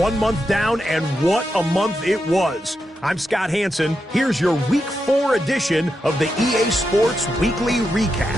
1 month down, and what a month it was. I'm Scott Hansen. Here's your Week 4 edition of the EA Sports Weekly Recap.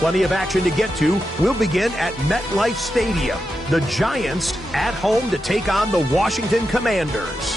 Plenty of action to get to. We'll begin at MetLife Stadium. The Giants at home to take on the Washington Commanders.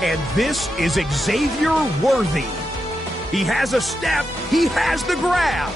And this is Xavier Worthy. He has a step. He has the grab.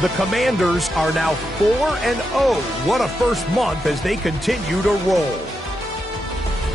The Commanders are now 4-0. What a first month as they continue to roll.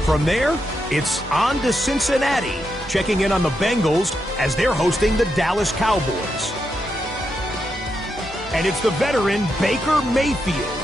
From there, it's on to Cincinnati, checking in on the Bengals as they're hosting the Dallas Cowboys. And it's the veteran Baker Mayfield.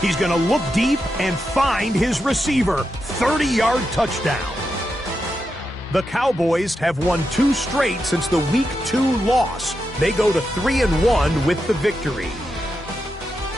He's going to look deep and find his receiver. 30-yard touchdown. The Cowboys have won 2 straight since the Week 2 loss. They go to 3-1 with the victory.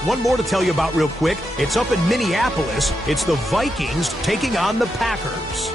One more to tell you about real quick. It's up in Minneapolis. It's the Vikings taking on the Packers.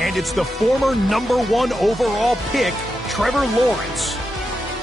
And it's the former #1 overall pick, Trevor Lawrence.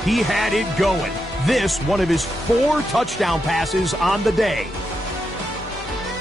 He had it going. This, one of his 4 touchdown passes on the day.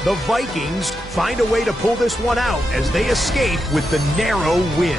The Vikings find a way to pull this one out as they escape with the narrow win.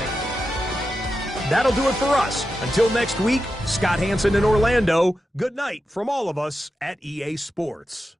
That'll do it for us. Until next week, Scott Hansen in Orlando. Good night from all of us at EA Sports.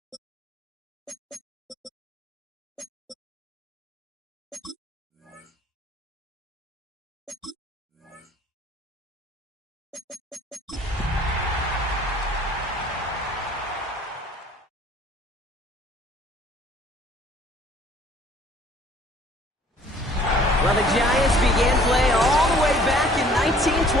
Well, the Giants began play all the way back in 1925.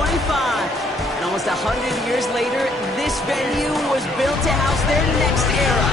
And almost 100 years later, this venue was built to house their next era.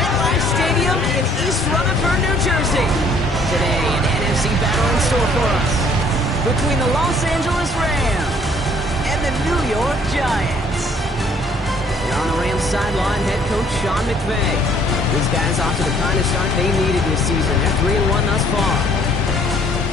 MetLife Stadium in East Rutherford, New Jersey. Today, an NFC battle in store for us between the Los Angeles Rams and the New York Giants. Here on the Rams sideline, head coach Sean McVay. These guys off to the kind of start they needed this season. They're 3-1 thus far.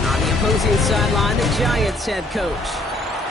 On the opposing sideline, the Giants head coach.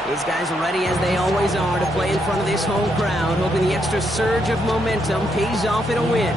These guys are ready as they always are to play in front of this home crowd, hoping the extra surge of momentum pays off in a win.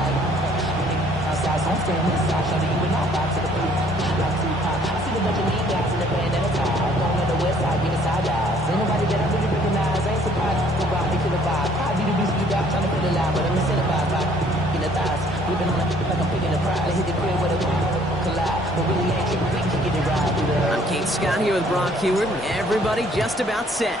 I'm Kate Scott here with Brock Heward. Everybody just about set.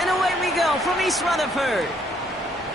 And away we go from East Rutherford.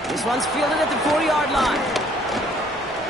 This one's fielded at the 40-yard line.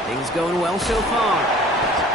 Things going well so far.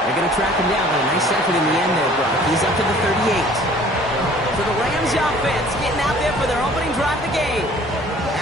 They're going to track him down, but a nice effort in the end there, Brock. He's up to the 38. For the Rams offense, getting out there for their opening drive of the game.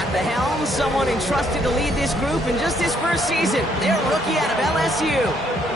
At the helm, someone entrusted to lead this group in just his first season. Their rookie out of LSU.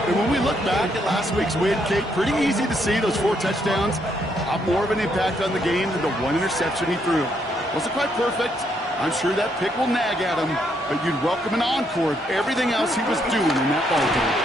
And when we look back at last week's win, Kate, pretty easy to see those 4 touchdowns have more of an impact on the game than the 1 interception he threw. Wasn't quite perfect. I'm sure that pick will nag at him, but you'd welcome an encore of everything else he was doing in that ball game.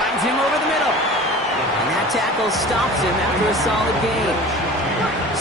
Finds him over the middle. And that tackle stops him after a solid game.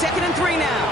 2nd and 3 now.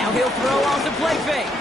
Now he'll throw off the play fake.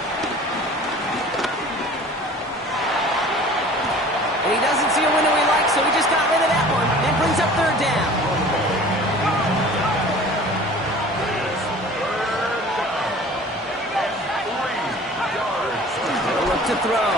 And he doesn't see a window he likes, so he just got rid of that one. And brings up 3rd down. He'll look to throw.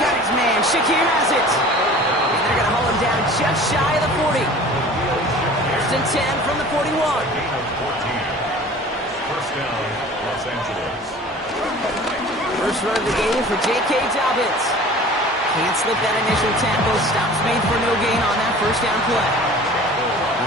Got his man. Shakir has it. And they're going to hold him down just shy of the 40. 1st and 10 from the 41. First down, Los Angeles. First run of the game for J.K. Dobbins. Can't slip that initial tackle. Stops made for no gain on that first down play.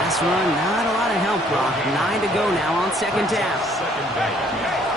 Last run, not a lot of help, Brock. 9 to go now on 2nd down.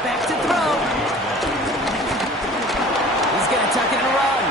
Back to throw. He's going to tuck it and run.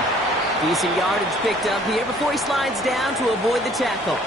Decent yardage picked up here before he slides down to avoid the tackle.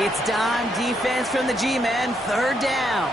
It's dime defense from the G-men. 3rd down.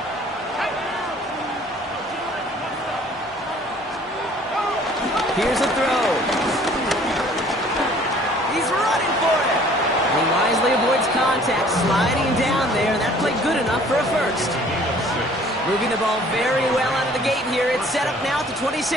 Here's a throw. He's running for it. And he wisely avoids contact, sliding down there, and that played good enough for a first. Moving the ball very well out of the gate here. It's set up now at the 26.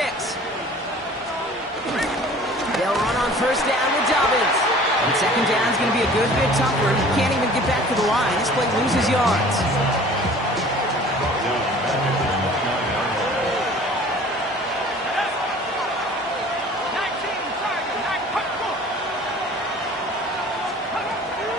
They'll run on 1st down with Dobbins. And 2nd down is going to be a good bit tougher. He can't even get back to the line. This play loses yards.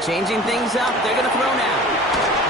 Changing things up. They're going to throw now.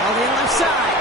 All the left side.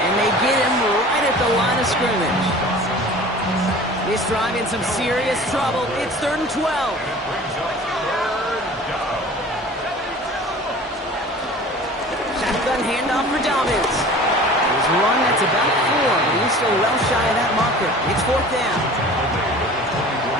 And they get him right at the line of scrimmage. This drive in some serious trouble. It's 3rd and 12. Shotgun handoff for Dobbins. There's one that's about 4, but he's still well shy of that marker. It's 4th down.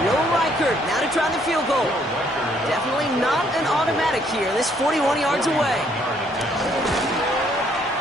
No Reichert, now to try the field goal. Definitely not an automatic here. This 41 yards away.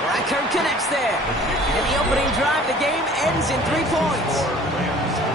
Reichert connects there. And the opening drive, the game ends in 3 points.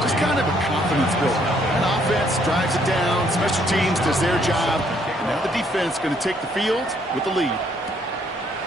Just kind of a confidence builder. An offense drives it down, special teams does their job, and now the defense going to take the field with the lead.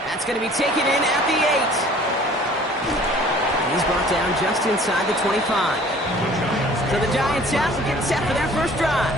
That's going to be taken in at the 8. And he's brought down just inside the 25. So the Giants have to get set for their first drive.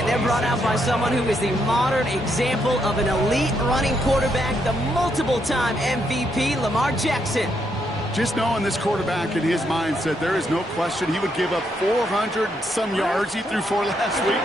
And they're brought out by someone who is the modern example of an elite running quarterback, the multiple-time MVP, Lamar Jackson. Just knowing this quarterback in his mindset, there is no question he would give up 400 some yards he threw for last week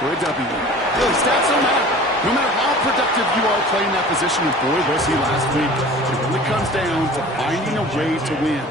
for a W. Really, stats don't matter. No matter how productive you are playing that position, and boy, was he last week, it really comes down to finding a way to win.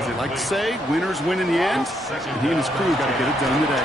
As they like to say, winners win in the end, and he and his crew got to get it done today.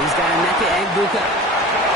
He's got Emeka Egbuka.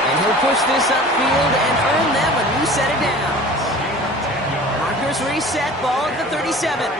And he'll push this upfield and earn them a new set of downs. Markers reset, ball at the 37.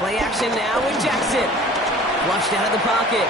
Play action now with Jackson. Flushed out of the pocket.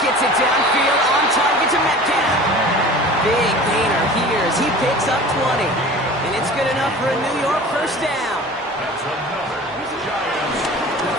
Gets it downfield, on target to Metcalf. Big gainer here as he picks up 20. And it's good enough for a New York first down.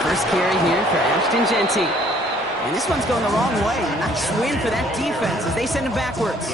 First carry here for Ashton Jeanty. And this one's going the wrong way. Nice win for that defense as they send him backwards.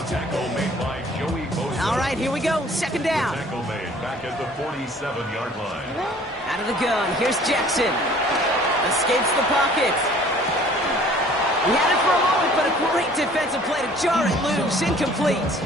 All right, here we go. Second down. Tackle made back at the 47-yard line. Out of the gun. Here's Jackson. Escapes the pocket. He had it for a moment, but a great defensive play to jar it loose. Incomplete.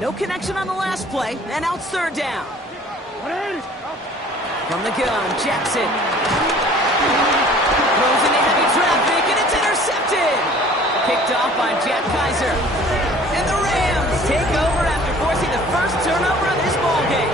No connection on the last play, and now it's third down. From the gun, Jackson. Throws into heavy traffic, and it's intercepted. Picked off by Jack Kaiser. And the Rams take over after forcing the first turnover of this ballgame.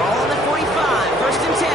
Ball on the 45, first and 10.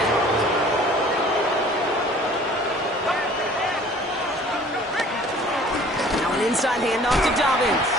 Now an inside handoff to Dobbins.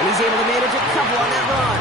And he's able to manage a couple on that run.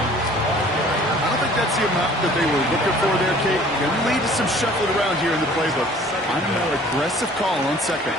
I don't think that's the amount that they were looking for there, Kate. Going to lead to some shuffling around here in the playbook. I'm a more aggressive call on second.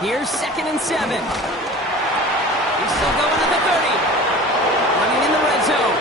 Here's second and 7. He's still going at the 30. Running in the red zone.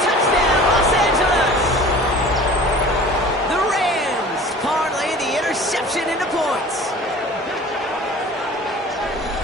Touchdown, Los Angeles! The Rams parlay the interception into points.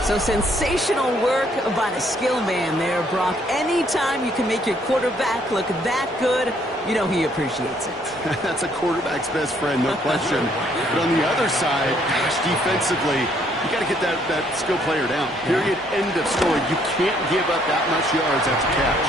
So sensational work by the skill man there, Brock. Anytime you can make your quarterback look that good, you know he appreciates it. That's a quarterback's best friend, no question. But on the other side, gosh, defensively, you got to get that skill player down. Period. End of story. You can't give up that much yards after catch.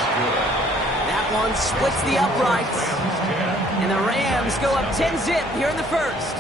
That one splits the uprights. And the Rams go up 10-zip here in the first.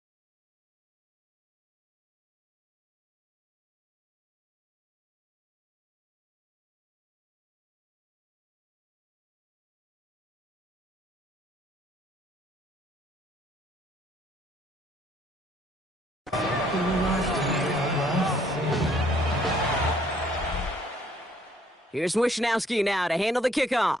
Here's Wishnowski now to handle the kickoff.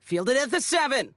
Fielded at the 7.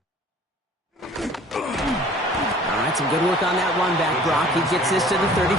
All right, some good work on that run back, Brock. He gets this to the 33.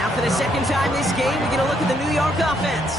Now for the second time this game, we get a look at the New York offense.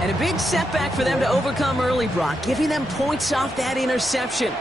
And a big setback for them to overcome early, Brock, giving them points off that interception.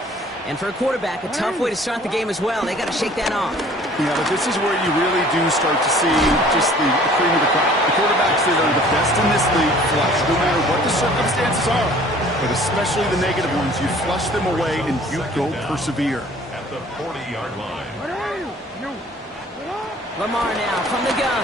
And for a quarterback, a tough way to start the game as well. They got to shake that off. Yeah, but this is where you really do start to see just the cream of the crop. The quarterbacks that are the best in this league flush, no matter what the circumstances are. But especially the negative ones, you flush them away and you go persevere. At the 40-yard line. Lamar now from the gun.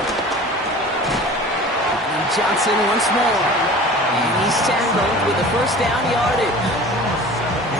And Johnson once more. And he's tackled with the first down yardage.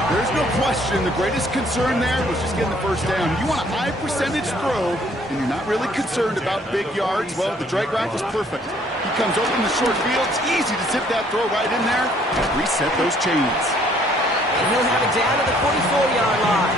There's no question the greatest concern there was just getting the first down. You want a high percentage throw, and you're not really concerned about big yards. Well, the drag route was perfect. He comes open the short field. It's easy to zip that throw right in there and reset those chains. And he'll have it down to the 44-yard line.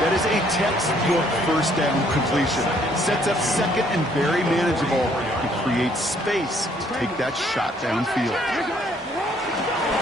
That is a textbook first down completion. Sets up second and very manageable and creates space to take that shot downfield.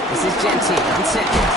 This is Genty on second.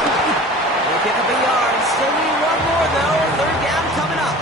They'll pick up a yard. Still need one more, though. Third down coming up.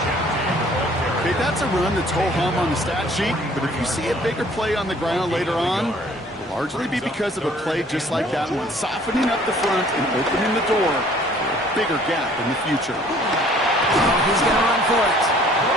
Okay, that's a run that's ho-hum on the stat sheet, but if you see a bigger play on the ground later on, it'll largely be because of a play just like that one, softening up the front and opening the door for a bigger gap in the future. Oh, he's going to run for it.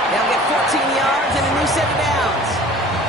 They'll get 14 yards and a new set of downs.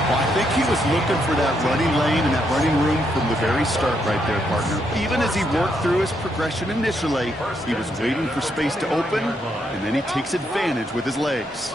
Well, I think he was looking for that running lane and that running room from the very start right there, partner. Even as he worked through his progression initially, he was waiting for space to open, and then he takes advantage with his legs.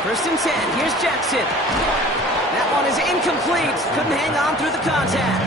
First and 10. Here's Jackson. That one is incomplete. Couldn't hang on through the contact.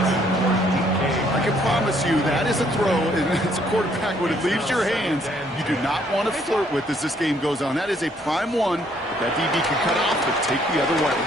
I can promise you that is a throw, and as a quarterback, when it leaves your hands, you do not want to flirt with as this game goes on. That is a prime one that DB can cut off and take the other way.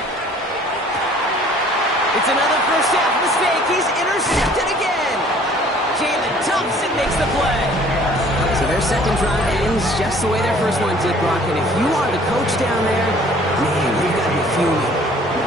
It's another first half mistake. He's intercepted again. Jalen Thompson makes the play. So their second drive ends just the way their first one did, Brock. And if you are the coach down there, man, you've got to be fuming.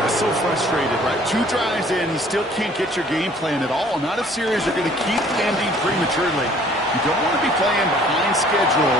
So frustrated, right? 2 drives in, you still can't get your game plan at all. Not if series are going to keep ending prematurely. You don't want to be playing behind schedule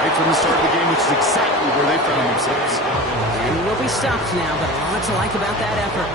right from the start of the game, which is exactly where they found themselves. And we'll be stopped now, but a lot to like about that effort.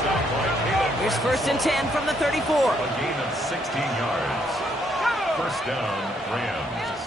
Here's first and 10 from the 34. A gain of 16 yards. First down, Rams.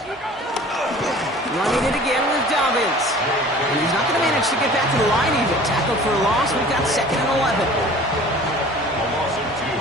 Running it again with Dobbins. And he's not going to manage to get back to the line even. Tackled for a loss. We've got second and 11. A loss of 2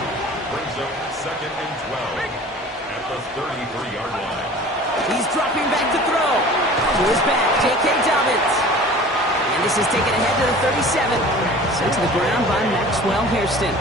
brings up second and 12 at the 33-yard line. He's dropping back to throw. To his back, J.K. Dobbins. And this is taken ahead to the 37. Sent to the ground by Maxwell Hairston.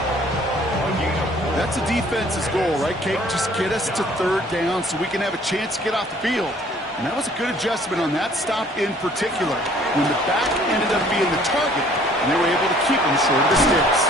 That's a defense's goal, right, Kate? Just get us to third down so we can have a chance to get off the field. And that was a good adjustment on that stop in particular, when the back ended up being the target, and they were able to keep him short of the sticks.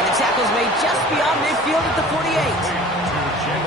And the tackle's made just beyond midfield at the 48.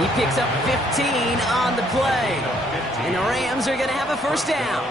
He picks up 15 on the play. And the Rams are going to have a first down.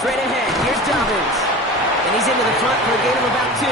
Straight ahead, here's Dobbins. And he's into the front for a gain of about 2.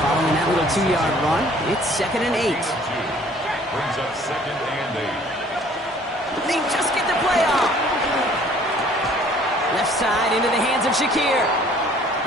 Following that little 2-yard run, it's second and 8. Brings up second and 8. They just get the play off. Left side into the hands of Shakir.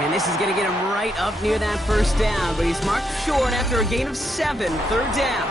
And this is going to get him right up near that first down, but he's marked short after a gain of 7, third down.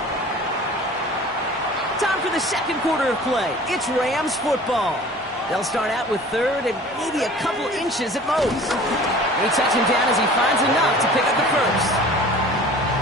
Time for the second quarter of play. It's Rams football. They'll start out with third and maybe a couple inches at most. They touch him down as he finds enough to pick up the first.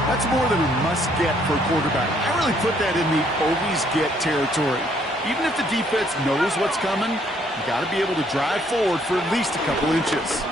That's more than a must-get for a quarterback. I really put that in the always-get territory. Even if the defense knows what's coming, you got to be able to drive forward for at least a couple inches.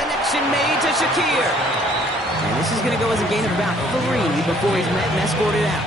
Connection made to Shakir. And this is going to go as a gain of about 3 before he's met and escorted out.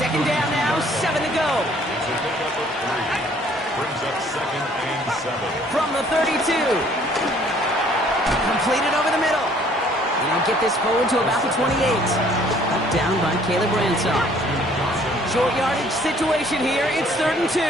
Second down now, 7 to go. Brings up second and 7. From the 32. Completed over the middle. And he'll get this forward to about the 28. Up down by Caleb Ransom. Short yardage situation here. It's 3rd and 2.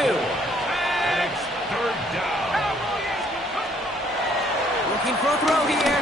down. Looking for a throw here.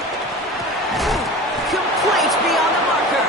Complete beyond the marker.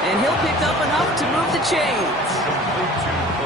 And he'll pick up enough to move the chains.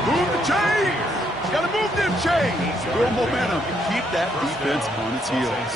Move the chains! Gotta move them chains! Build momentum and keep that defense on its heels.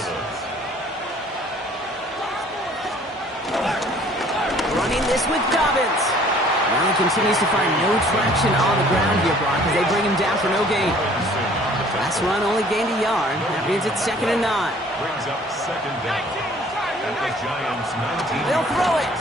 Running this with Dobbins. Now he continues to find no traction on the ground here, Brock, as they bring him down for no gain. Last run only gained a yard. That means it's 2nd and 9. Brings up 2nd down. At the Giants' 19. They'll throw it.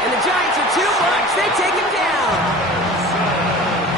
And the Giants are too much. They take him down.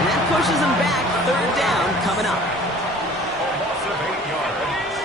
And that pushes him back. 3rd down coming up. A loss of 8 yards.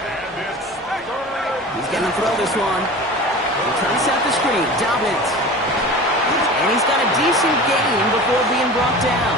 And it's 3rd. He's going to throw this one. He turns out the screen. Dobbins. And he's got a decent gain before being brought down.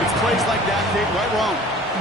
It's plays like that, Kate, right wrong.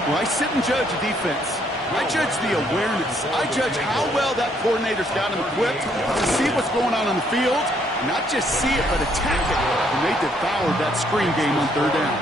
When I sit and judge a defense, I judge the awareness. I judge how well that coordinator's got him equipped to see what's going on the field, not just see it, but attack it. And they devoured that screen game on 3rd down.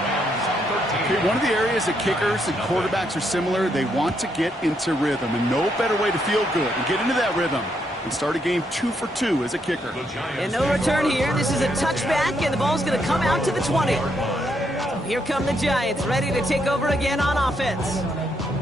Okay, one of the areas that kickers and quarterbacks are similar, they want to get into rhythm, and no better way to feel good and get into that rhythm and start a game 2 for 2 as a kicker. And no return here. This is a touchback, and the ball's going to come out to the 20. So here come the Giants, ready to take over again on offense.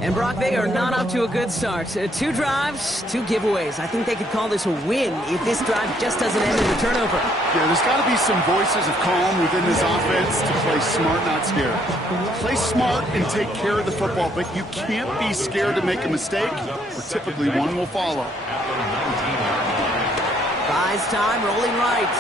And Brock, they are not off to a good start. 2 drives, 2 giveaways. I think they could call this a win if this drive just doesn't end in a turnover. Yeah, there's got to be some voices of calm within this offense to play smart, not scared. Play smart and take care of the football, but you can't be scared to make a mistake, or typically one will follow. Buys time, rolling right.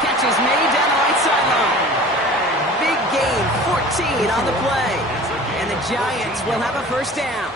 Catch is made down the right sideline. Big gain, 14 on the play. And the Giants will have a 1st down.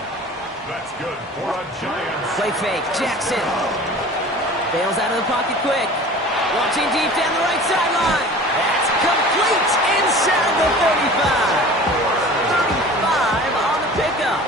That's good for a Giants. Play fake, Jackson. Bails out of the pocket quick. Launching deep down the right sideline. That's complete inside the 35. 35 on the pickup.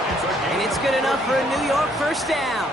And it's good enough for a New York 1st down.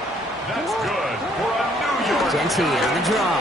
That's good for a New York. Genty on the draw.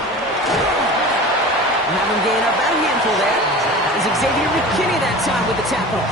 Have him gain up about a handful there. That was Xavier McKinney that time with the tackle.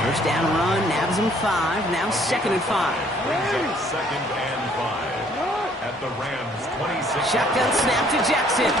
1st down run, nabs him 5. Now 2nd and 5. Brings up 2nd and 5. At the Rams' 26. Shotgun snap to Jackson.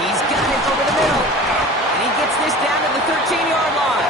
He's got it over the middle. And he gets this down to the 13-yard line.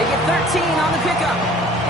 They get 13 on the pickup.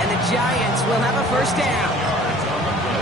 And the Giants will have a 1st down.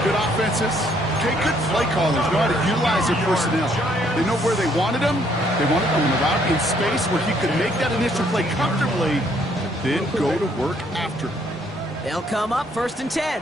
Good offenses. Okay, good play callers know how to utilize their personnel. They know where they wanted them. They wanted them on the route in space where he could make that initial play comfortably, then go to work after. They'll come up 1st and 10.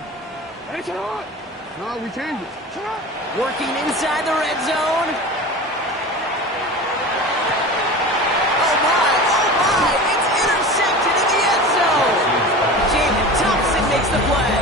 No, we changed it. Working inside the red zone. Oh my, it's intercepted in the end zone. Jamin Thompson makes the play.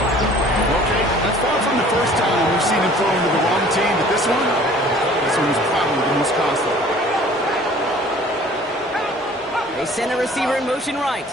Okay, that's far from the first time we've seen him throw into the wrong team, but this one was probably the most costly. They send a receiver in motion right.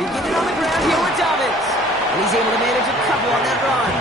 They get it on the ground here with Dobbins. And he's able to manage a couple on that run.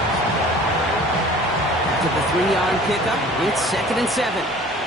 After the 3-yard pickup, it's 2nd and 7.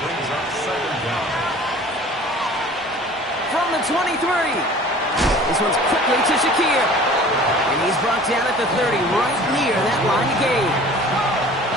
Brings up 2nd down. From the 23. This one's quickly to Shakir. And he's brought down at the 30, right near that line of gain.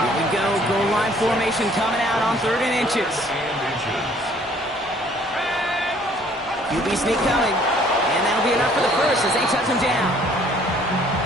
Here we go, goal line formation coming out on 3rd and inches. QB sneak coming. And that'll be enough for the 1st as they touch him down.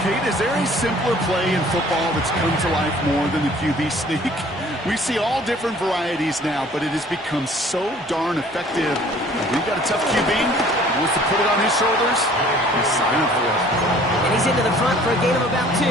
Kate, is there a simpler play in football that's come to life more than the QB sneak? We see all different varieties now, but it has become so darn effective. We've got a tough QB. He wants to put it on his shoulders. He's signing up for it. And he's into the front for a gain of about 2.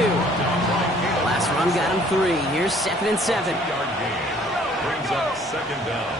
Last run got him 3. Here's 2nd and 7. Brings up 2nd down.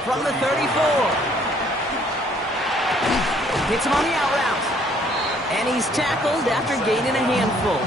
From the 34. Hits him on the out route. And he's tackled after gaining a handful.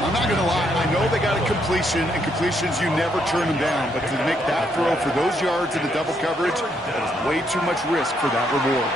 I'm not going to lie. I know they got a completion, and completions, you never turn them down. But to make that throw for those yards in the double coverage, that is way too much risk for that reward.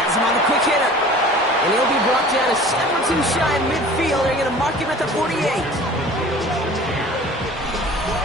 Has him on the quick hitter. And he'll be brought down a step or two shy of midfield. They're going to mark him at the 48.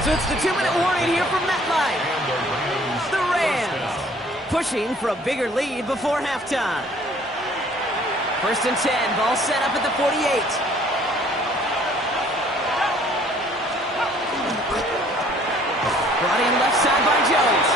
So it's the 2-minute warning here from MetLife. The Rams pushing for a bigger lead before halftime. 1st and 10, ball set up at the 48. Brought in left side by Jones.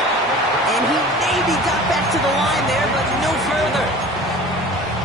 And he maybe got back to the line there, but no further.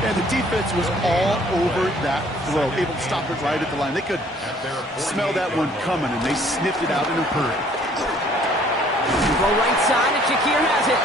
And the defense was all over that throw, able to stop it right at the line. They could smell that one coming, and they sniffed it out in a hurry. Go right side, and Shakir has it.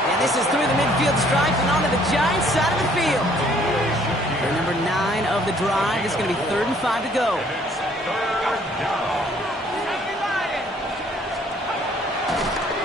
And this is through the midfield stripe and onto the Giants side of the field. And number 9 of the drive is going to be 3rd and 5 to go.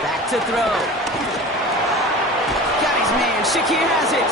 Back to throw. Got his man. Shakir has it.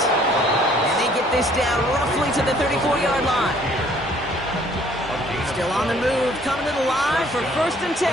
And they get this down roughly to the 34-yard line. Still on the move, coming to the line for 1st and 10.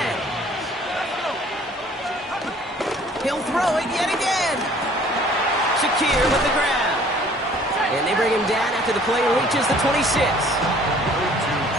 He'll throw it yet again. Shakir with the grab. And they bring him down after the play reaches the 26.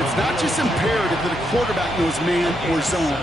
It's not just imperative that a quarterback knows man or zone.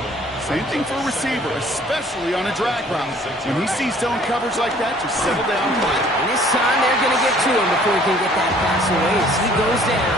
Same thing for a receiver, especially on a drag route. When he sees zone coverage like that, just settle down and play. And this time they're going to get to him before he can get that pass away as he goes down.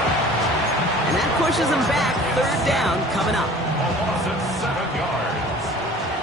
And that pushes him back. 3rd down coming up. Almost at 7 yards.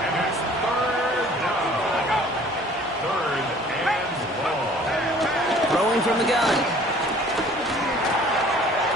And it's 3rd down. 3rd and long. Throwing from the gun.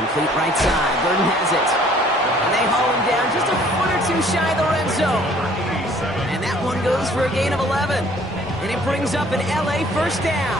Complete right side. Burton has it. And they haul him down just a foot or two shy of the red zone. And that one goes for a gain of 11. And it brings up an LA 1st down.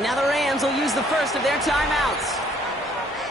Now the Rams will use the first of their timeouts.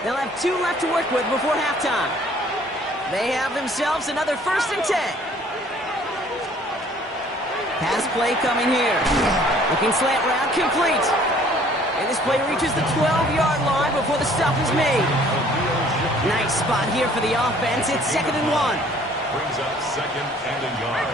They'll have 2 left to work with before halftime. They have themselves another 1st and 10. Pass play coming here. Looking slant route, complete. And this play reaches the 12-yard line before the stop is made. Nice spot here for the offense. It's 2nd and 1. Brings up 2nd and a yard.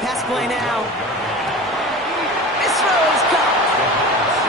Pass play now. This throw is caught.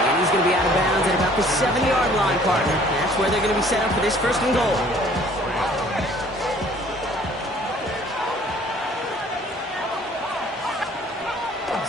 And he's going to be out of bounds at about the 7-yard line, partner. That's where they're going to be set up for this 1st and goal.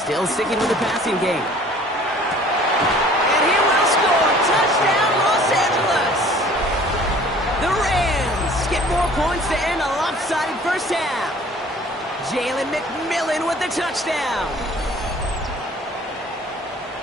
Still sticking with the passing game. And he will score. Touchdown, Los Angeles. The Rams get more points to end a lopsided first half. Jalen McMillan with the touchdown.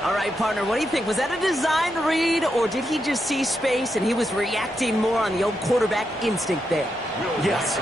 All right, partner, what do you think? Was that a design read, or did he just see space and he was reacting more on the old quarterback instinct there? Yes.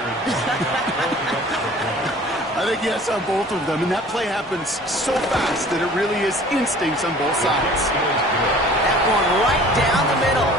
I think yes on both of them, and that play happens so fast that it really is instincts on both sides. That one right down the middle.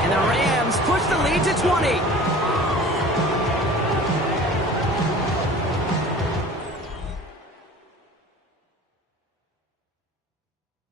And the Rams push the lead to 20.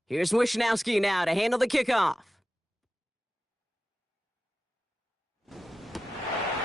Here's Wishnowski now to handle the kickoff.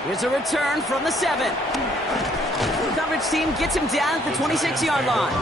Here's a return from the 7. The coverage team gets him down at the 26-yard line.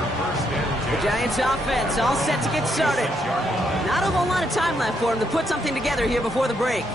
The Giants offense all set to get started. Not a whole lot of time left for him to put something together here before the break.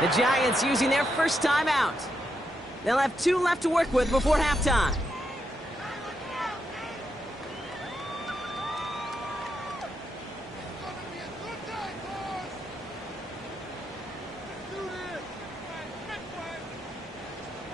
The Giants using their first timeout. They'll have 2 left to work with before halftime.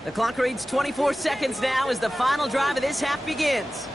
The clock reads 24 seconds now as the final drive of this half begins.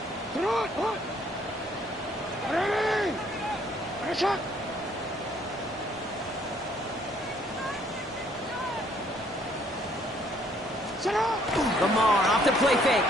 Lamar off the play fake.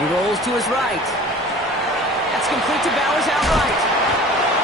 He rolls to his right. That's complete to Bowers outright.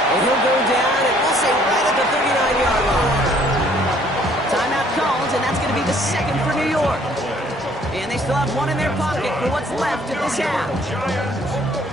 And he'll go down, and we'll say right at the 39-yard line. Timeout called, and that's going to be the second for New York. And they still have one in their pocket for what's left of this half.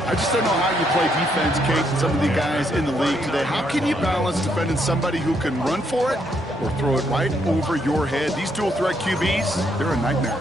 I just don't know how you play defense, Kate, and some of the guys in the league today. How can you balance defending somebody who can run for it or throw it right over your head? These dual-threat QBs, they're a nightmare.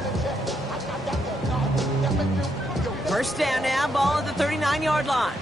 First down now, ball at the 39-yard line.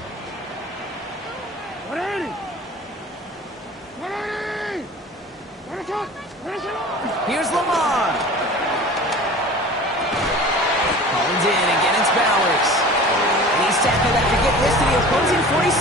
Here's Lamar. Hauled in, again it's Bowers. And he's tackled after getting this to the opposing 46.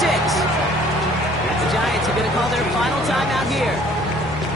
The Giants are going to call their final timeout here.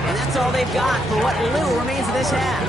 And that's all they've got for what little remains of this half.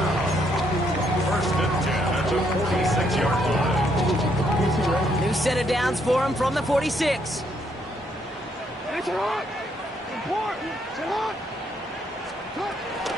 First and 10 at the 46-yard line. New set of downs for him from the 46.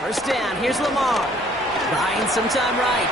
First down, here's Lamar. Buying some time right.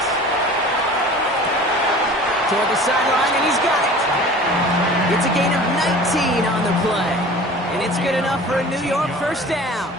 Toward the sideline, and he's got it. It's a gain of 19 on the play. And it's good enough for a New York first down.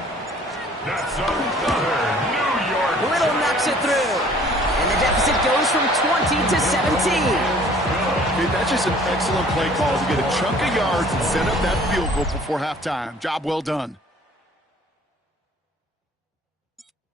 That's another New York. Little knocks it through. And the deficit goes from 20 to 17. Dude, that's just an excellent play call to get a chunk of yards and set up that field goal before halftime. Job well done.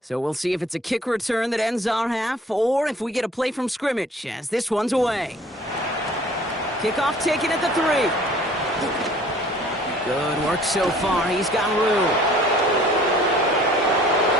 So we'll see if it's a kick return that ends our half, or if we get a play from scrimmage, as this one's away. Kickoff taken at the 3. Good work so far. He's got room.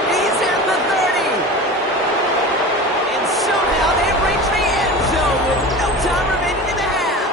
He's at the 30. And somehow they've reached the end zone with no time remaining in the half.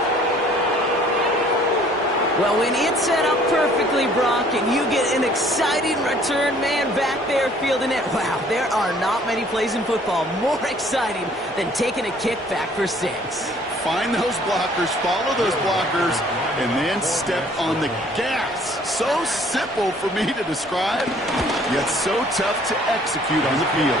Well, when it's set up perfectly, Brock, and you get an exciting return man back there fielding it, wow, there are not many plays in football more exciting than taking a kick back for 6. Find those blockers, follow those blockers, and then step on the gas. So simple for me to describe, yet so tough to execute on the field.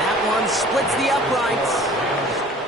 That one splits the uprights.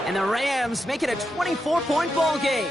And the Rams make it a 24-point ball game.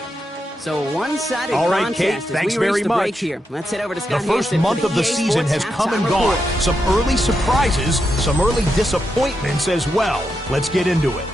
So one-sided All right, contest Kate, as thanks we very reach the break much. here. Let's head over to Scott The first Hansen month for of the EA season Sports has come and halftime gone. report. Some early surprises, some early disappointments as well. Let's get into it.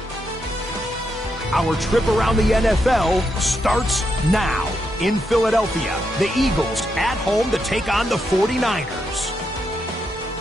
Our trip around the NFL starts now. In Philadelphia, the Eagles at home to take on the 49ers.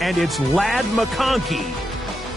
And it's Ladd McConkey.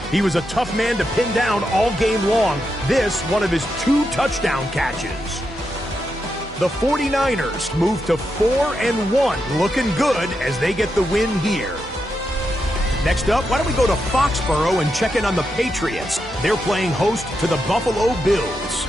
He was a tough man to pin down all game long. This, one of his 2 touchdown catches. The 49ers move to 4-1, looking good as they get the win here. Next up, why don't we go to Foxborough and check in on the Patriots? They're playing host to the Buffalo Bills.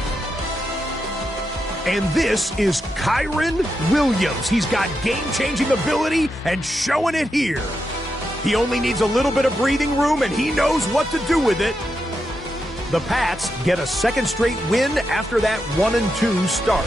And this is Kyron Williams. He's got game-changing ability and showing it here. He only needs a little bit of breathing room, and he knows what to do with it. The Pats get a second straight win after that 1-2 start.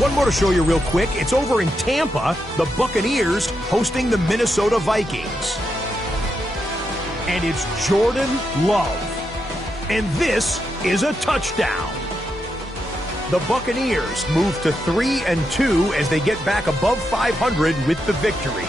One more to show you real quick. It's over in Tampa, the Buccaneers hosting the Minnesota Vikings. And it's Jordan Love. And this is a touchdown. The Buccaneers move to 3-2 as they get back above 500 with the victory.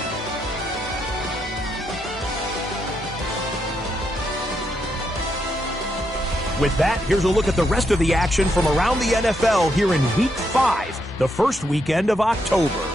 With that, here's a look at the rest of the action from around the NFL here in Week 5, the first weekend of October.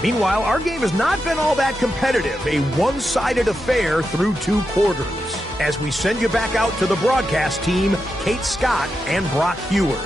Meanwhile, our game has not been all that competitive, a one-sided affair through 2 quarters. As we send you back out to the broadcast team, Kate Scott and Brock Heward.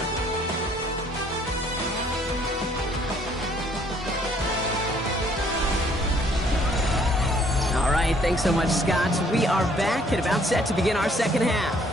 All right, thanks so much, Scott. We are back and about set to begin our second half.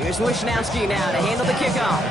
Here's Wishnowski now to handle the kickoff.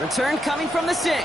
Return coming from the 6. Showing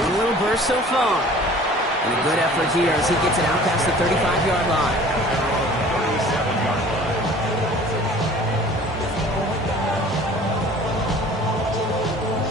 a little burst so far. And a good effort here as he gets it out past the 35-yard line.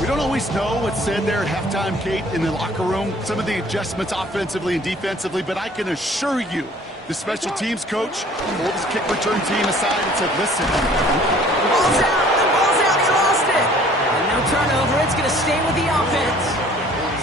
We don't don't always know what's said there at halftime, Kate, in the locker room, some of the adjustments offensively and defensively, but I can assure you the special teams coach pulled his kick return team aside and said, listen. The ball's out. The ball's out. He lost it. And no turnover. It's going to stay with the offense.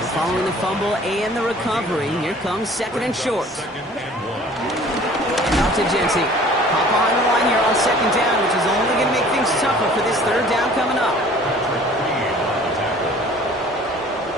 So following the fumble and the recovery, here comes second and short. And out to Genty. Pop on the line here on second down, which is only going to make things tougher for this third down coming up.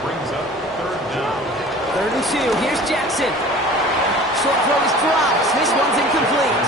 Brings up third down. 3rd and 2. Here's Jackson. Short throw is dropped. This one's incomplete.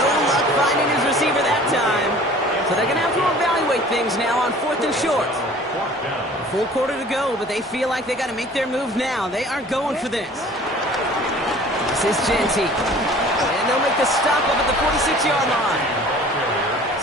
No luck finding his receiver that time. So they're going to have to evaluate things now on 4th and short. A full quarter to go, but they feel like they got to make their move now. They are going for this. This is Genty. And they'll make the stop up at the 46-yard line.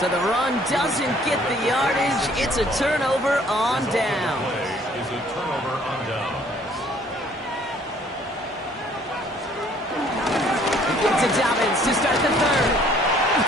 So the run doesn't get the yardage. It's a turnover on down. Is a turnover on downs. It's to Dobbins to start the third.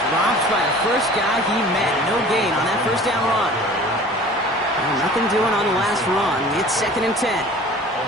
Dropped by the first guy he met. No gain on that first down run. Well, nothing doing on the last run. It's 2nd and 10. A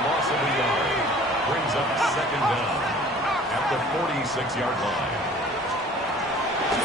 loss of a yard. Brings up second down at the 46-yard line.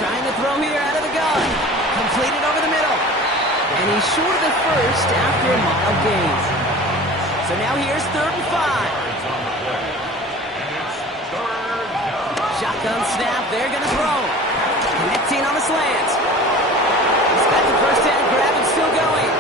Trying to throw here out of the gun. Completed over the middle. And he's short of the first after a mild gain. So now here's 3rd and 5. It's on the play. And it's third down. Shotgun snap. They're going to throw. Connecting on the slant. He's got the first down grab and still going.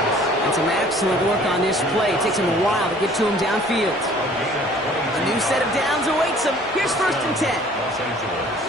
And some excellent work on this play. It takes him a while to get to him downfield. A new set of downs awaits him. Here's 1st and 10. Los Angeles.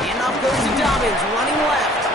Handoff goes to Dobbins, running left.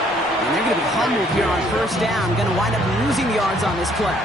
And they're going to be humbled here on 1st down. Going to wind up losing yards on this play.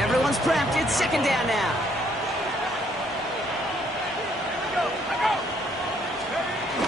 Everyone's prepped. It's 2nd down now.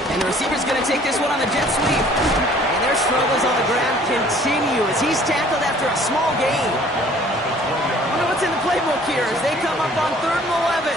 And the receiver's going to take this one on the jet sweep. And their struggles on the ground continue as he's tackled after a small gain. I wonder what's in the playbook here as they come up on 3rd and 11.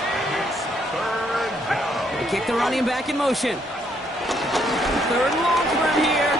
They kick the running back in motion. 3rd and long for him here.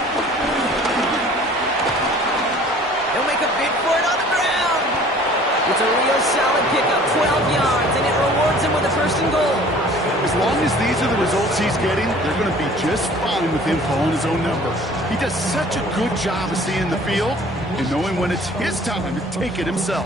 He'll make a bid for it on the ground. It's a real solid pickup, 12 yards, and it rewards him with a 1st and goal. As long as these are the results he's getting, they're going to be just fine with him calling his own number. He does such a good job of seeing the field and knowing when it's his time to take it himself.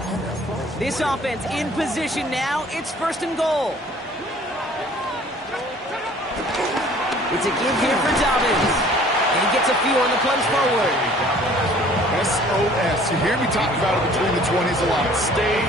This offense in position now. It's 1st and goal. It's a give here for Dobbins. And he gets a few on the plunge forward. SOS. You hear me talk about it between the 20s a lot. Stay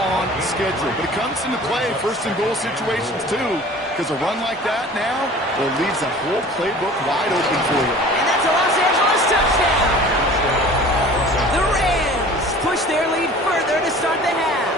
on schedule. But it comes into play 1st and goal situations too. Because a run like that now, well, leaves that whole playbook wide open for you. And that's a Los Angeles touchdown. The Rams push their lead further to start the half.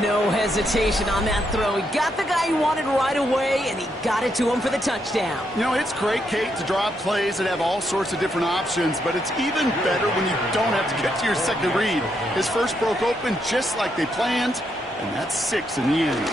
No hesitation on that throw. He got the guy he wanted right away, and he got it to him for the touchdown. You know, it's great, Kate, to draw up plays that have all sorts of different options, but it's even better when you don't have to get to your second read. His first broke open just like they planned, and that's 6 in the end.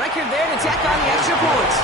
Record there to tack on the extra points.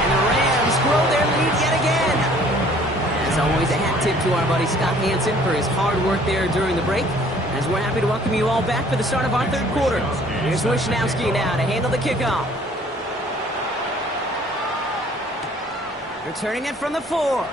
And the Rams grow their lead yet again. As always, a hat tip to our buddy Scott Hansen for his hard work there during the break. As we're happy to welcome you all back for the start of our 3rd quarter. Here's Wishnowski now to handle the kickoff. Returning it from the 4.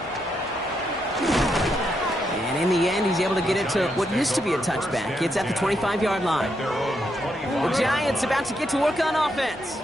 And in the end, he's able to get it to what used to be a touchback. It's at the 25-yard line. The Giants about to get to work on offense.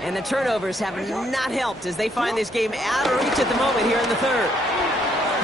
And the turnovers have not helped as they find this game out of reach at the moment here in the 3rd.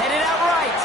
Headed out right.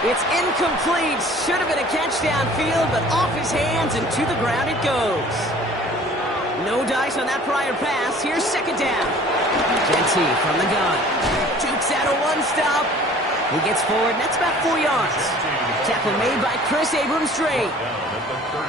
It's incomplete. Should have been a catch downfield, but off his hands and to the ground it goes. No dice on that prior pass. Here's 2nd down. Genty from the gun. Jukes out a one-stop. He gets forward, and that's about 4 yards. Tackle made by Chris Abrams-Drake.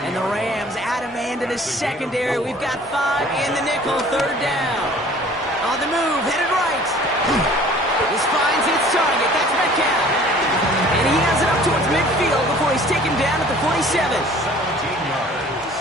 And the Rams add a man to the secondary. We've got 5 in the nickel, 3rd down. On the move, headed right. This finds its target. That's Metcalf. And he has it up towards midfield before he's taken down at the 47. 17 yards.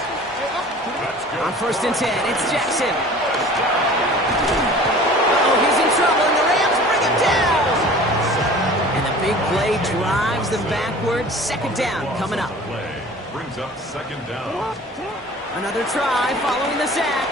On 1st and 10, it's Jackson. Uh-oh, he's in trouble, and the Rams bring him down. them backwards. Second down coming up. Brings up second down. Another try following the sack.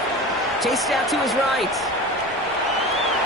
Chased out to his right.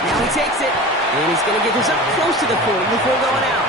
Now he takes it, and he's going to get this up close to the 40 before going out.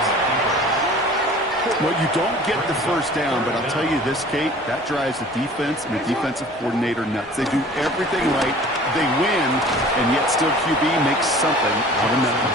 Well, you don't get the first down, but I'll tell you this, Kate, that drives the defense and the defensive coordinator nuts. They do everything right, they win, and yet still QB makes something out of nothing.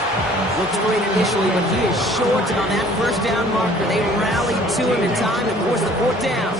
Looked great initially, but he is short on that first down marker. They rallied to him in time to force the fourth down.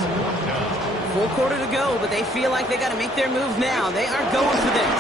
Full quarter to go, but they feel like they got to make their move now. They are going for this.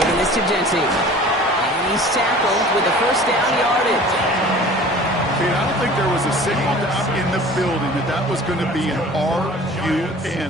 Giving this to Genty. And he's tackled with the first down yardage. I don't think there was a single doubt in the building that was going to be an RUN.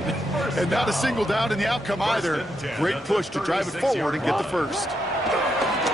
And not a single doubt in the outcome either. Great push to drive it forward and get the first.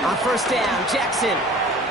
On first down, Jackson.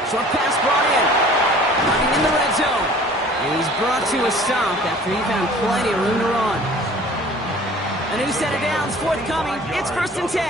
Short pass brought in. Running in the red zone. And he's brought to a stop after he found plenty of room to run. A new set of downs forthcoming. It's first and 10.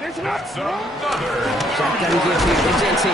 That's another. Shotgun give here to Genty.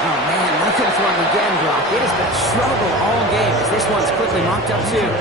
Oh, man, nothing for him again, Brock. It has been a struggle all game as this one's quickly mocked up, too.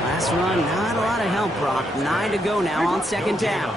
Last run, not a lot of help, Brock. 9 to go now on second down.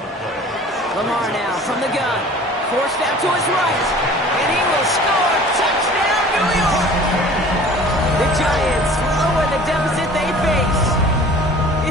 Lamar now from the gun. Forced out to his right. And he will score. Touchdown, New York! The Giants lower the deficit they face.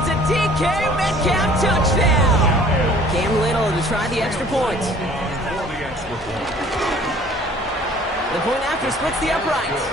It's a DK Metcalf touchdown. Cam Little to try the extra point. The point after splits the uprights.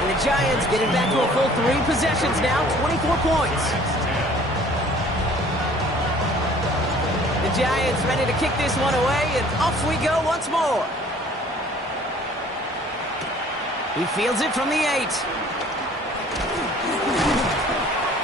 And the Giants getting back to a full 3 possessions now, 24 points. The Giants ready to kick this one away, and off we go once more. He fields it from the 8.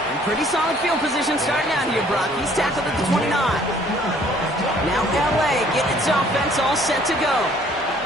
And pretty solid field position starting out here, Brock. He's tackled at the 29. Now LA getting its offense all set to go.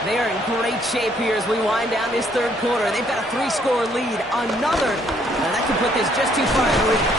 They are in great shape here as we wind down this third quarter. They've got a 3-score lead. Another. That could put this just too far to reach.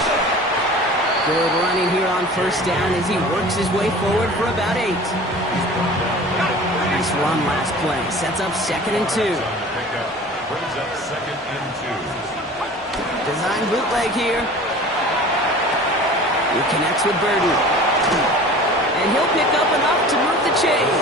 Good running here on first down as he works his way forward for about 8. Nice run last play. Sets up second and 2. Brings up second and 2. Design bootleg here. He connects with Burden. And he'll pick up enough to move the chains.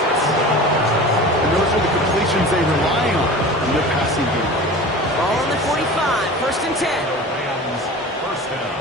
Those are the completions they rely on in their passing game. Ball on the 45, first and 10. First down.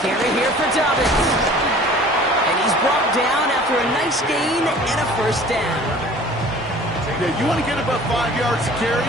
Carry here for Dobbins. And he's brought down after a nice gain and a first down. Yeah, you want to get above 5 yards to carry?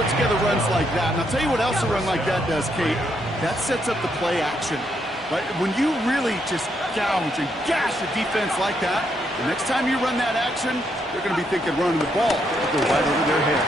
Put together runs like that. And I'll tell you what else a run like that does, Kate. That sets up the play action. Right? When you really just gouge and gash a defense like that, the next time you run that action, they're going to be thinking running the ball. But they're right over their head.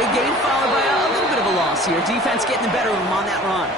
Big gain followed by a little bit of a loss here. Defense getting the better of them on that run.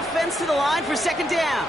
Offense to the line for second down.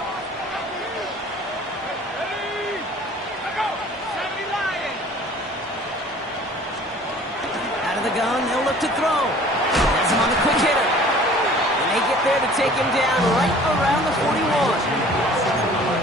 Out of the gun, they'll look to throw. Has him on the quick hitter. And they get there to take him down right around the 41.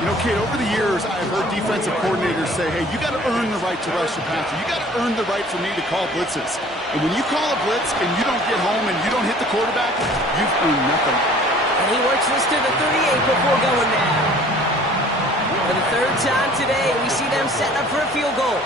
You know, Kate, over the years, I've heard defensive coordinators say, hey, you got to earn the right to rush the passer. You got to earn the right for me to call blitzes. And when you call a blitz and you don't get home and you don't hit the quarterback, you've earned nothing. And he works this to the 38 before going down. For the third time today, we see them setting up for a field goal.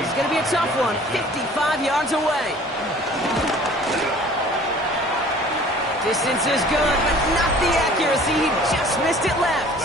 It's going to be a tough one, 55 yards away. Distance is good, but not the accuracy. He just missed it left.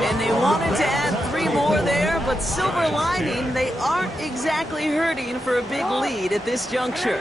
And they wanted to add 3 more there, but silver lining, they aren't exactly hurting for a big lead at this juncture.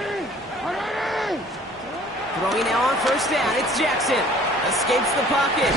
Throwing now on first down, it's Jackson. Escapes the pocket.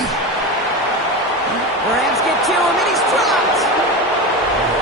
Rams get to him, and he's dropped.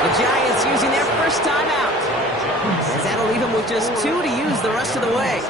The Giants using their first timeout. As that'll leave him with just 2 to use the rest of the way.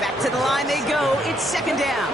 Back to the line they go. It's second down.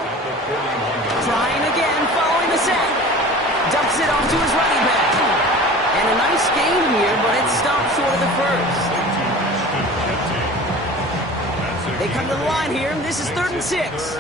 Trying again, following the sack. Dumps it off to his running back. And a nice gain here, but it stopped short of the first. They come to the line here, and this is 3rd and 6.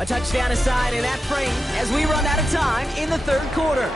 A touchdown aside in that frame as we run out of time in the third quarter.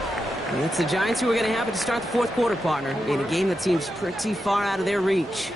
And it's the Giants who are going to have it to start the fourth quarter, partner, in a game that seems pretty far out of their reach.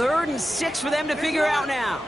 3rd and 6 for them to figure out now.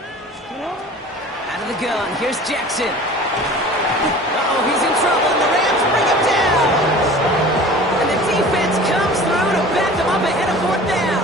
Out of the gun, here's Jackson. Uh-oh, he's in trouble, and the Rams bring him down. And the defense comes through to back them up ahead of 4th down.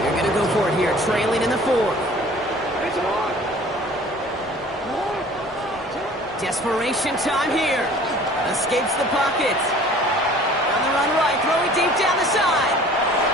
They're going to go for it here, trailing in the 4th. Desperation time here. Escapes the pocket. On the run right, throwing deep down the side.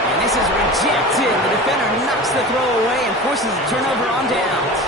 And this is rejected. The defender knocks the throw away and forces a turnover on downs.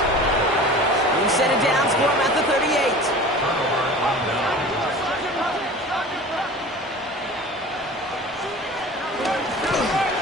New set of downs for him at the 38.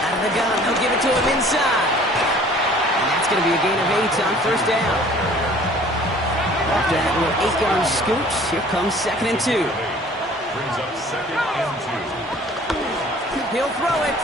Out of the gun, they'll give it to him inside. And that's going to be a gain of 8 on 1st down. After that little 8-yard scooch, here comes 2nd and 2. Brings up 2nd and 2. He'll throw it.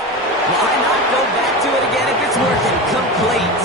Why not go back to it again if it's working? Complete.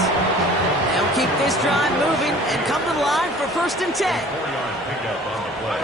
They'll keep this drive moving and come to the line for 1st and 10. 4-yard pickup on the play.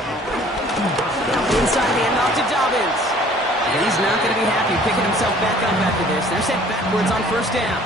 Inside handoff to Dobbins. And he's not going to be happy picking himself back up after this. They're set backwards on 1st down.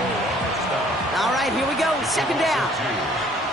All right, here we go. 2nd down.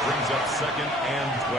Brings up 2nd and 12.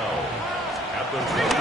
At the 37.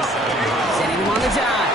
Sending him on the dive.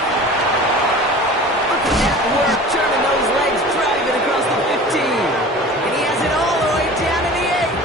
Look at that work, turning those legs, driving it across the 15. And he has it all the way down to the 8.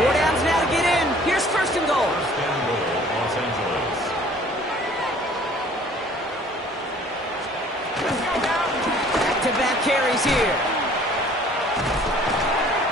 4 downs now to get in. Here's 1st and goal. 1st and goal, Los Angeles. Back-to-back carries here.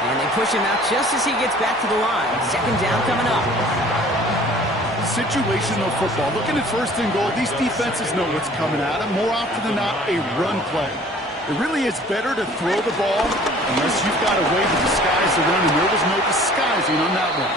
And they push him out just as he gets back to the line. 2nd down coming up. Situational football. Looking at 1st and goal, these defenses know what's coming at them. More often than not, a run play. It really is better to throw the ball unless you've got a way to disguise the run, and there was no disguising on that one.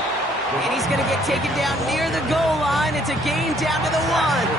And he's going to get taken down near the goal line. It's a gain down to the 1.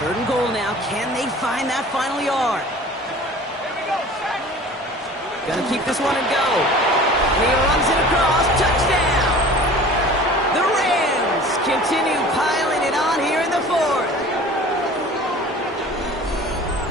3rd and goal now. Can they find that final yard? Gonna keep this one and go. And he runs it across. Touchdown! The Rams continue piling it on here in the 4th.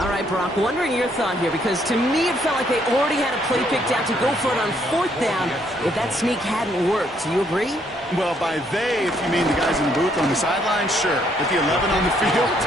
All right, Brock, wondering your thought here, because to me it felt like they already had a play picked out to go for it on 4th down if that sneak hadn't worked. Do you agree? Well, by they, if you mean the guys in the booth on the sideline, sure. With the 11 on the field,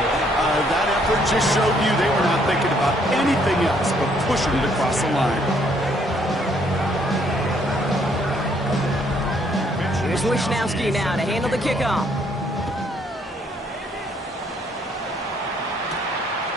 that effort just showed you they were not thinking about anything else but pushing it across the line. Here's Wishnowski now to handle the kickoff.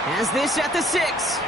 Has this at the 6.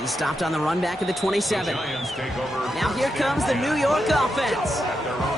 He stopped on the run back at the 27. Now here comes the New York offense.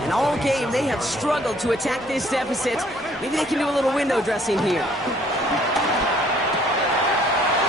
And all game they have struggled to attack this deficit. Maybe they can do a little window dressing here.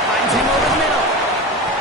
Finds him over the middle.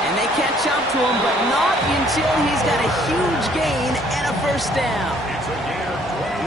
And they catch up to him, but not until he's got a huge gain and a 1st down.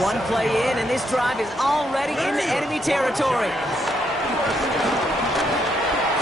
One play in, and this drive is already into enemy territory.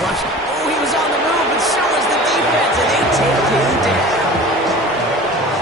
Oh, he was on the move, but so was the defense, and they take him down.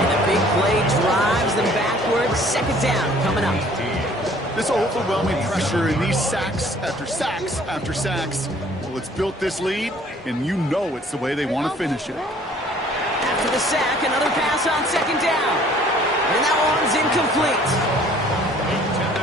And the big play drives them backwards. 2nd down coming up. This overwhelming pressure and these sacks after sacks after sacks, well, it's built this lead, and you know it's the way they want to finish it. After the sack, another pass on 2nd down. And that one's incomplete.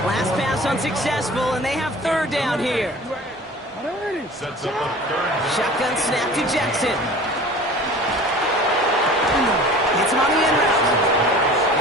Last pass unsuccessful, and they have 3rd down here. Sets up a 3rd. Shotgun snap to Jackson. Gets him on the in route.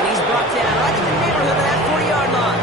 And he's brought down right in the neighborhood of that 40-yard line.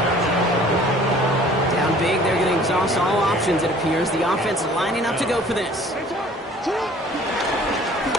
Down big, they're going to exhaust all options, it appears. The offense is lining up to go for this.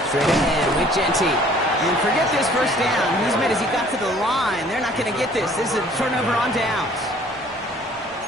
Straight ahead with Genty. And forget this 1st down. He's made as he got to the line. They're not going to get this. This is a turnover on downs.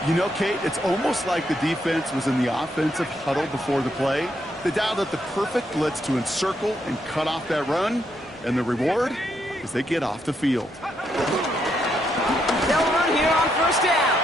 You know, Kate, it's almost like the defense was in the offensive huddle before the play. They dialed up the perfect blitz to encircle and cut off that run. And the reward is they get off the field. They'll run here on 1st down.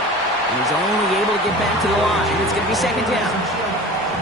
And he's only able to get back to the line. It's going to be 2nd down.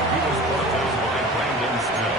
He was brought down by Brandon Smith.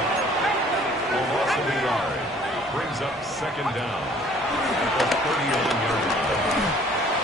A loss of a yard. Brings up 2nd down.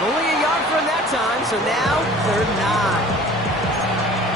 Only a yard for him that time, so now 3rd and 9.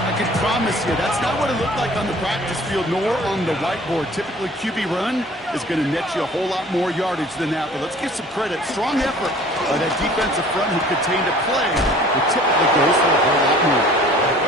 I can promise you, that's not what it looked like on the practice field nor on the whiteboard. Typically, QB run is going to net you a whole lot more yardage than that. But let's give some credit. Strong effort by that defensive front who contained a play that typically goes for a whole lot more.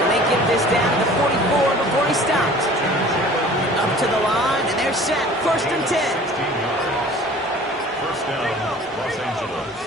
And they get this down to the 44 before he stopped. Up to the line, and they're set. 1st and 10. 1st down, Los Angeles.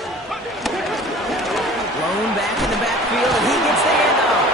Blown back in the backfield, and he gets the handoff.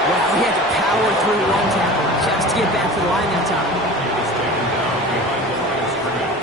Well, he had to power through one tackle just to get back to the line that time. He was taken down behind the line of scrimmage.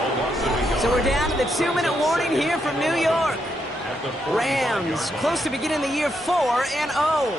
A loss that we got. So we're down to the 2-minute warning here from New York. At the 45-yard Rams line. close to beginning the year 4-0.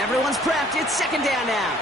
Everyone's prepped. It's 2nd down now.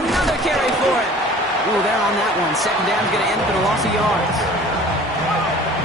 Another carry for it. Ooh, they're on that one. 2nd down's going to end up in a loss of yards.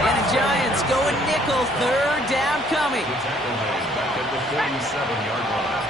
And the Giants going nickel. 3rd down coming. The tackle made back at the 47-yard line.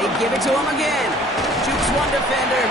They give it to him again. Jukes one defender.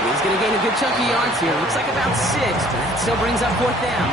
He's going to gain a good chunk of yards here. Looks like about 6, but that still brings up 4th down.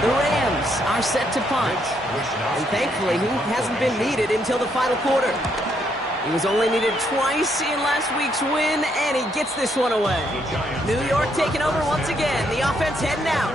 The Rams are set to punt. And thankfully, he hasn't been needed until the final quarter. He was only needed twice in last week's win, and he gets this one away. New York taking over once again. The offense heading out.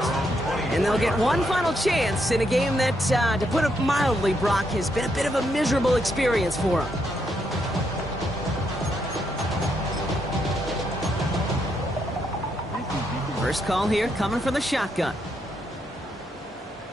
And they'll get one final chance in a game that, to put it mildly, Brock, has been a bit of a miserable experience for him. First call here coming from the shotgun.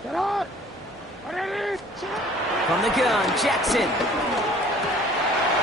From the gun, Jackson.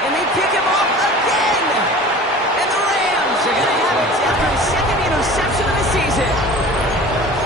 And they pick him off again! And the Rams are going to have it after his 2nd interception of the season.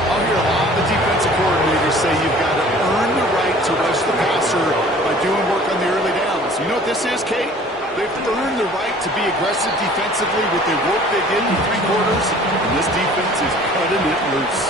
I'll hear a lot of the defensive coordinators say you've got to earn the right to rush the passer by doing work on the early downs. You know what this is, Kate? They've earned the right to be aggressive defensively with the work they did in 3 quarters, and this defense is cutting it loose.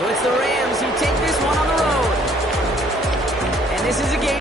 So it's the Rams who take this one on the road. And this is a game.